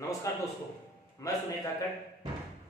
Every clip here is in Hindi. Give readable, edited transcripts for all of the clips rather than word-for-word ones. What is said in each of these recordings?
नमस्कार दोस्तों, मैं सुनील जाखड़।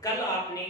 कल आपने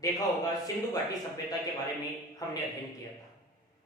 देखा होगा सिंधु घाटी सभ्यता के बारे में हमने अध्ययन किया था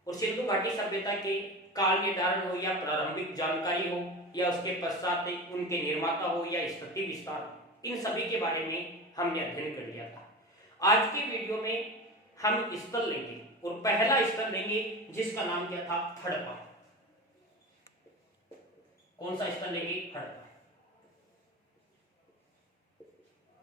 और सिंधु घाटी सभ्यता के काल निर्धारण हो या प्रारंभिक जानकारी हो या उसके पश्चात उनके निर्माता हो या स्थिति विस्तार, इन सभी के बारे में हमने अध्ययन कर लिया था। आज की वीडियो में हम स्थल लेंगे और पहला स्थल लेंगे जिसका नाम क्या था, हड़प्पा। कौन सा स्थल लेंगे? हड़प्पा।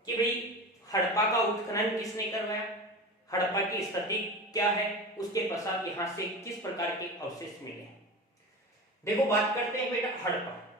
कि भाई हड़प्पा का उत्खनन किसने करवाया, हड़प्पा की स्थिति क्या है, उसके पश्चात यहां से किस प्रकार के अवशेष मिले हैं। देखो, बात करते हैं बेटा हड़प्पा।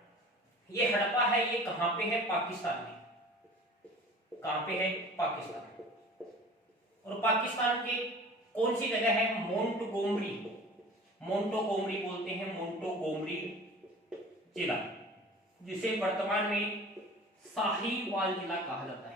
ये हड़प्पा है, ये कहां पे है? पाकिस्तान में। कहां पे है? पाकिस्तान। और पाकिस्तान के कौन सी जगह है? मोंटगोमरी। मोंटोगोमरी बोलते हैं, मोंटोगोमरी जिला, जिसे वर्तमान में साहिवाल जिला कहा जाता है।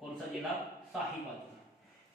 कौन सा जिला? साहिवाल जिला।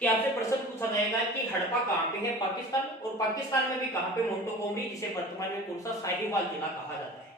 कि आपसे प्रश्न पूछा जाएगा कि हड़प्पा कहां पे है? पाकिस्तान। और पाकिस्तान में भी कहां पे? मोंटोगोमरी, जिसे वर्तमान में कौन सा? साहिवाल जिला कहा जाता है।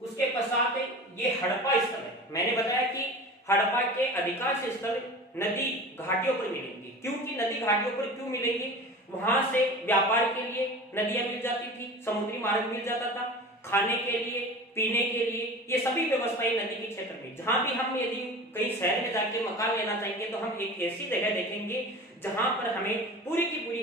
उसके पश्चात ये हड़प्पा स्थल है। मैंने बताया कि हड़प्पा के अधिकांश स्थल नदी घाटियों पर मिलेंगे। क्योंकि नदी घाटियों पर क्यों मिलेंगे? वहां से व्यापार के लिए नदियां मिल जाती थी, समुद्री मार्ग मिल जाता था, खाने के लिए, पीने के लिए, ये सभी व्यवस्थाएं नदी के क्षेत्र में। जहां भी हम यदि कई शहर में जाके मकान लेना चाहेंगे तो हम एक ऐसी जगह देखेंगे जहां पर हमें पूरी की पूरी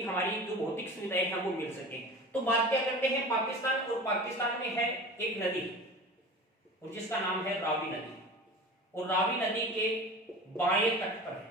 हमारी जो भौतिक सुविधाएं हैं वो मिल सके। तो बात क्या करते हैं? पाकिस्तान। और पाकिस्तान में है एक नदी और जिसका नाम है रावी नदी। और रावी नदी के बाएं तट पर है।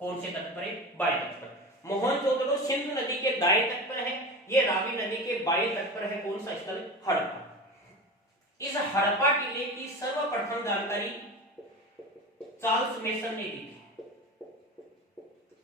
कौन से तट पर है? बाएं तट पर। मोहनजोदड़ो सिंधु नदी के दाएं तट पर है, ये रावी नदी के बाएं तट पर है। कौन सा स्थल? हड़प्पा। इस हड़प्पा किले की सर्वप्रथम जानकारी चार्ल्स मेसन ने दी थी।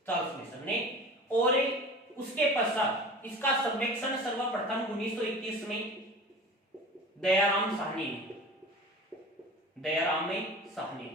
चार्ल्स मेसन ने। और उसके पश्चात इसका सर्वेक्षण सर्वप्रथम 1921 में दयाराम साहनी ने। दयाराम साहनी।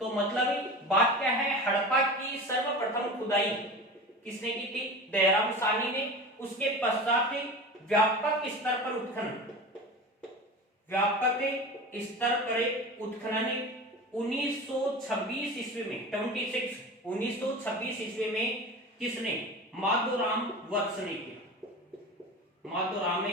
तो मतलब बात क्या है? हड़प्पा की सर्वप्रथम खुदाई किसने की थी? दयाराम साहनी ने। उसके पश्चात व्यापक स्तर पर उत्खनन, व्यापक स्तर पर उत्खनन 1926 ईस्वी में, 1926 ईस्वी में किसने? माधोराम वत्स ने किया। माधोराम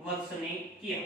वत्स ने किया।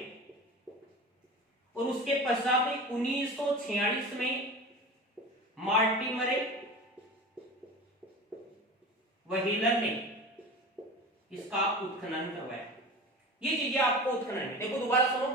और उसके पश्चात 1946 में मार्टिमर व्हीलर ने इसका उत्खनन करवाया। ये चीजें आपको उत्खनन है। देखो दोबारा सुनो,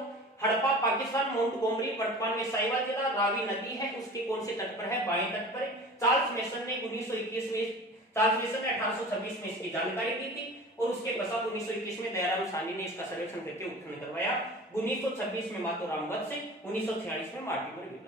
हड़प्पा पाकिस्तान, मोंटगोमरी वर्तमान में साहिवाल जिला, रावी नदी है, उसके कौन से तट पर है? बाएं तट पर। चार्ल्स मेसन ने 1921 में, चार्ल्स मेसन ने 1826 में इसकी जानकारी दी थी और उसके पश्चात 1921 में दयाराम साहनी ने इसका सर्वेक्षण करके उत्खनन करवाया। 1926 में माधोराम वत्स, 1946 में मार्टिमर व्हीलर।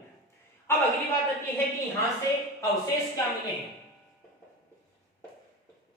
अब अगली बात आती है कि यहां से अवशेष क्या मिले हैं,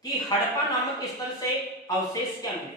कि हड़प्पा नामक स्थल से अवशेष क्या मिले।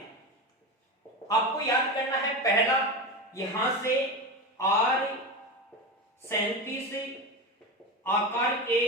आपको याद करना है, पहला यहां से R37 आकार के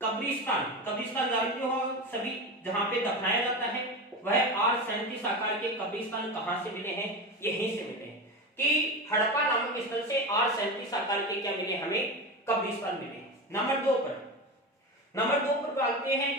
कब्रिस्तान, कब्रिस्तान जानते हो सभी, जहां पे दफनाया जाता है, वह R37 आकार के कब्रिस्तान कहां से मिले हैं? यहीं से मिले हैं। कि हड़प्पा नामक स्थल से R37 आकार के क्या मिले हमें? कब्रिस्तान मिले। नंबर 2 पर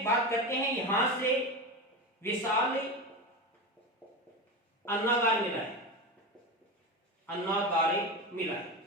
बात करते हैं, यहां से विशाल अन्नागार मिला है। अन्नागार मिला है।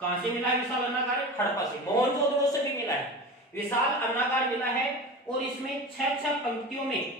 कहां से मिला है विशाल अन्नागार? हड़प्पा से। मोहनजोदड़ो से भी मिला है। विशाल अन्नागार मिला है और इसमें 6 पंक्तियों में,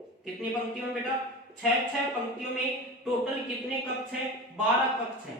कितनी पंक्तियों में बेटा? 6 पंक्तियों में टोटल कितने कक्ष है? 12 कक्ष है।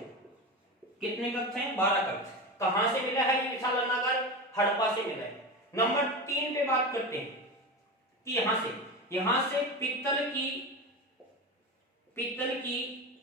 कितने कक्ष हैं? 12 कक्ष। कहां से मिला है ये विशाल अन्नागार? हड़प्पा से मिला है। नंबर 3 पे बात करते हैं कि यहां से पित्तल की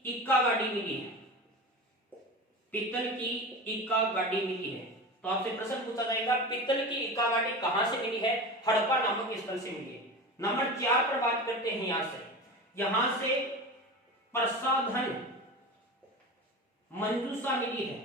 इक्का गाड़ी मिली है। पित्तल की इक्का गाड़ी मिली है। तो आपसे प्रश्न पूछा जाएगा, पित्तल की इक्का गाड़ी कहां से मिली है? हड़प्पा नामक स्थल से मिली है। नंबर 4 पर बात करते हैं, यहां से प्रसाधन मंजूषा मिली है।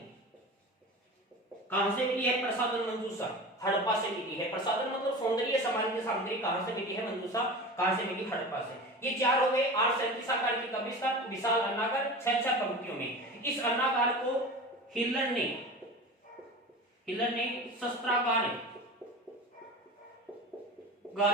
कहां से मिली है प्रसाधन मंजूषा? हड़प्पा से मिली है। प्रसाधन मतलब सौंदर्य सामान की सामग्री कहां से मिली है? मंजूषा कहां से मिली? हड़प्पा से। ये 4 हो गए। R37 आकार की कब्रिस्तान, विशाल अन्नाकार, 6 पंक्तियों में। इस अन्नाकार को हिटलर ने शस्त्रागार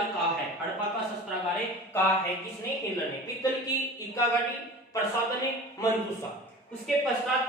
कहा है, हड़प्पा का शस्त्रागार कहा है। किसने? हिटलर ने। पीतल की ईका गाड़ी, प्रसाधन मंजूषा। उसके पश्चात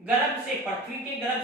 गर्भ से, पृथ्वी के गर्भ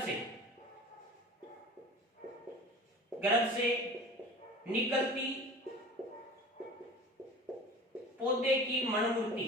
से निकलती पौधे की मणिमूर्ति,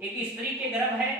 एक स्त्री के गर्भ है,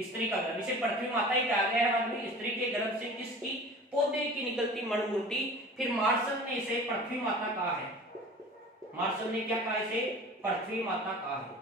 स्त्री का गर्भ, इसे पृथ्वी माता ही कहा गया है बाद में। स्त्री के गर्भ से किसकी? पौधे की निकलती मणिमूर्ति। फिर मार्शल ने इसे पृथ्वी माता कहा है। मार्शल ने क्या कहा? इसे पृथ्वी माता कहा है।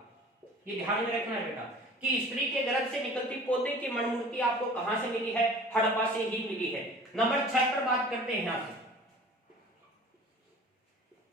ये ध्यान में रखना है बेटा कि स्त्री के गर्भ से निकलती पौधे की मणिमूर्ति आपको कहां से मिली है? हड़प्पा से ही मिली है। नंबर 6 पर बात करते हैं। यहां से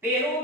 पैरों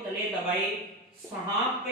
तले दबाए सांप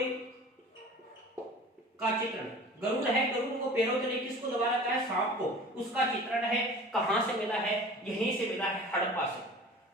का चित्रण। गरुड़ है, गरुड़ को पैरों तले किसको दबा रखा है? सांप को। उसका चित्रण है, कहां से मिला है? यहीं से मिला है, हड़प्पा से।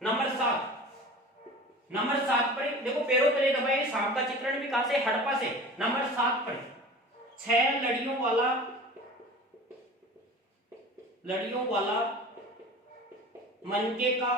नंबर 7 पर देखो, पैरों तले दबाए सांप का चित्रण भी कहां से? हड़प्पा से। नंबर 7 पर 6 लड़ियों वाला मनके का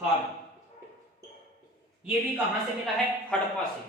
हार, ये भी कहां से मिला है? हड़प्पा से।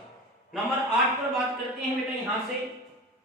नंबर 8 पर बात करते हैं बेटा। यहां से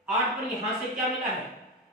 8 पर यहां से क्या मिला है?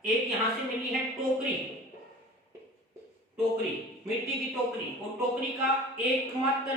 एक यहां से मिली है टोकरी, मिट्टी की टोकरी। और टोकरी का एकमात्र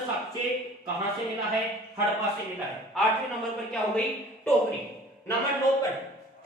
साक्ष्य कहां से मिला है? हड़प्पा से मिला है। 8वें नंबर पर क्या हो गई? टोकरी। नंबर 9 पर,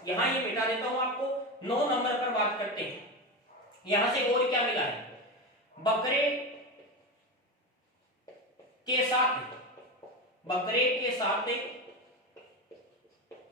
यहां ये मिटा देता हूं आपको। 9 नंबर पर बात करते हैं। यहां से और क्या मिला है? बकरे के साथ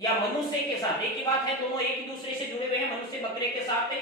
या मनुष्य के साथ, एक ही बात है, दोनों एक ही दूसरे से जुड़े हुए हैं। मनुष्य बकरे के साथ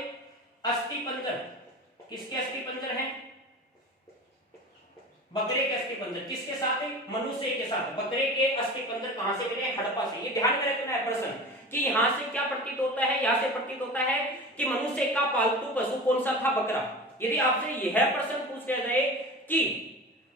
अस्थिपंजर। किसके अस्थिपंजर हैं? बकरे के अस्थिपंजर। किसके साथ? मनुष्य के साथ। बकरे के अस्थिपंजर कहां से मिले? हड़प्पा से। ये ध्यान में रखना है प्रश्न कि यहां से क्या प्रतीत होता है? यहां से प्रतीत होता है कि मनुष्य का पालतू पशु कौन सा था? बकरा। यदि आपसे यह प्रश्न पूछ लिया जाए कि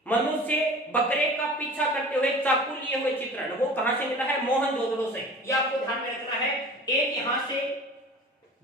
मनुष्य बकरे का पीछा करते हुए चाकू लिए हुए चित्रण, वो कहां से मिला है? मोहनजोदड़ो से। यह आपको ध्यान में रखना है। एक यहां से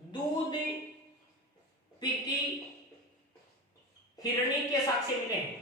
दूध पीती हिरणी के साक्ष्य मिले हैं।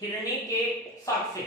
हिरणी के साक्ष्य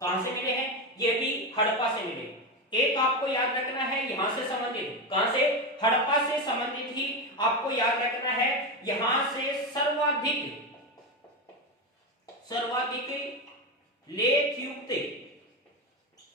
कहां से मिले हैं? ये भी हड़प्पा से मिले। एक आपको याद रखना है, यहां से संबंधित, कहां से? हड़प्पा से संबंधित ही आपको याद रखना है। यहां से सर्वाधिक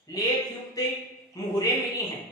लेखयुक्त मुहरे मिली हैं।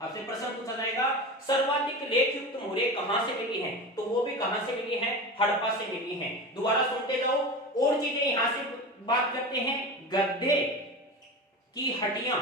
आपसे प्रश्न पूछा जाएगा सर्वाधिक लेखयुक्त मुहरे कहां से मिली हैं? तो वो भी कहां से मिली हैं? हड़प्पा से मिली हैं। दोबारा सुनते जाओ। और चीजें यहां से बात करते हैं। गधे की हड्डियां,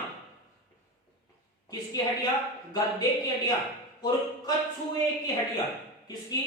किसकी हड्डियां? गधे की हड्डियां। और कछुए की हड्डियां, किसकी?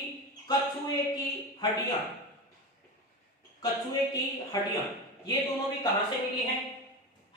कछुए की हड्डियां। ये दोनों भी कहां से मिली हैं?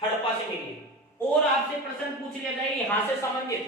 हड़प्पा से मिली। और आपसे प्रश्न पूछ लिया जाए यहां से संबंधित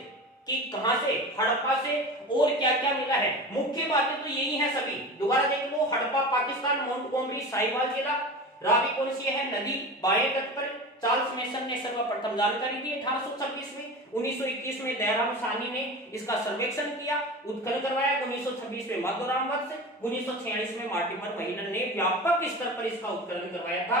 कि कहां से? हड़प्पा से। और क्या क्या मिला है? मुख्य बातें तो यही है सभी। दोबारा देख लो। हड़प्पा पाकिस्तान, मोंटगोमरी साहिवाल जिला। रावी कौन सी है? नदी, बाएं तट पर। चार्ल्स मेसन ने सर्वप्रथम जानकारी दी 1826 में। 1921 में दयाराम साहनी ने इसका सर्वेक्षण किया, उत्खनन करवाया। 1926 में माधोराम वत्स, 1946 में मार्टिमर महिलन ने व्यापक स्तर पर इसका उत्खनन करवाया था।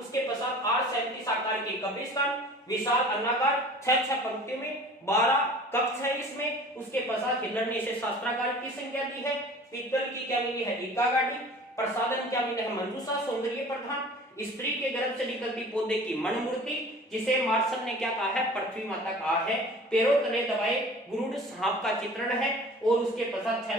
उसके पश्चात 837 आकार के कब्रिस्तान, विशाल अन्नागार, 6 पंक्तियों में, 12 कक्ष है इसमें। उसके पश्चात हिटलर ने इसे शास्त्रागार की संज्ञा दी है। पीतल की क्या मिली है? ईका गाड़ी। प्रसाधन क्या मिला है? मंजूषा, सौंदर्य प्रधान। स्त्री के गर्भ से निकलती पौधे की मणिमूर्ति, जिसे मार्शल ने क्या कहा है? पृथ्वी माता कहा है। पैरों तले दबाए गरुड़ सांप का चित्रण है। और उसके पश्चात 6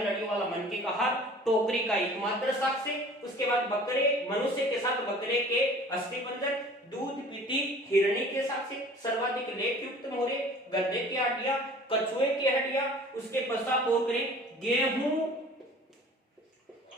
लड़ियों वाला मनके का हार, टोकरी का एकमात्र साक्ष्य। उसके बाद बकरे, मनुष्य के साथ बकरे के अस्थिपंजर, दूध पीती हिरणी के साक्ष्य, सर्वाधिक लेखयुक्त मोहरे, गधे की हड्डियां, कछुए की हड्डियां। उसके पश्चात और करें गेहूं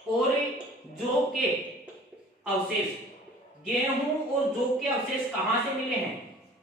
और जौ के अवशेष। गेहूं और जौ के अवशेष कहां से मिले हैं?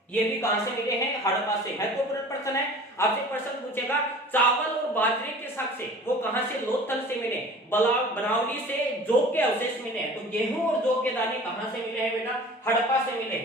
ये भी कहां से मिले हैं? हड़प्पा से। महत्वपूर्ण प्रश्न है, आपसे प्रश्न पूछेगा चावल और बाजरे के साथ से वो कहां से? लोथल से मिले। बनावटी से जौ के अवशेष मिले हैं, तो गेहूं और जौ के दाने कहां से मिले हैं बेटा? हड़प्पा से मिले।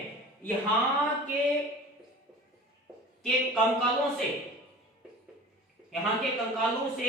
यहाँ के कंकालों से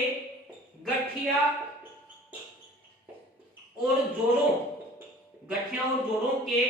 गठिया और जोड़ों के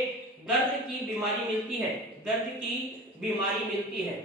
दर्द की बीमारी मिलती है। दर्द की बीमारी मिलती है,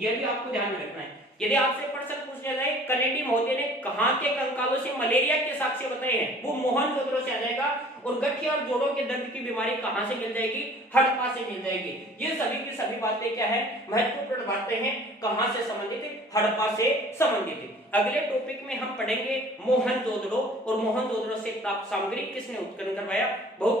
यह भी आपको ध्यान में रखना है। यदि आपसे प्रश्न पूछा जाए कनेडी महोदय ने कहां के कंकालों से मलेरिया के साक्ष्य बताए हैं, वो मोहनजोदड़ो से आ जाएगा। और गठिया और जोड़ों के दर्द की बीमारी कहां से मिल जाएगी? हड़प्पा से मिल जाएगी। ये सभी की सभी बातें क्या है? महत्वपूर्ण बातें हैं। कहां से संबंधित है? हड़प्पा से संबंधित है। अगले टॉपिक में हम पढ़ेंगे मोहनजोदड़ो, और मोहनजोदड़ो से प्राप्त सामग्री किसने उत्खनन करवाया। बहुत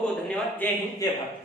बहुत धन्यवाद। जय हिंद, जय भारत।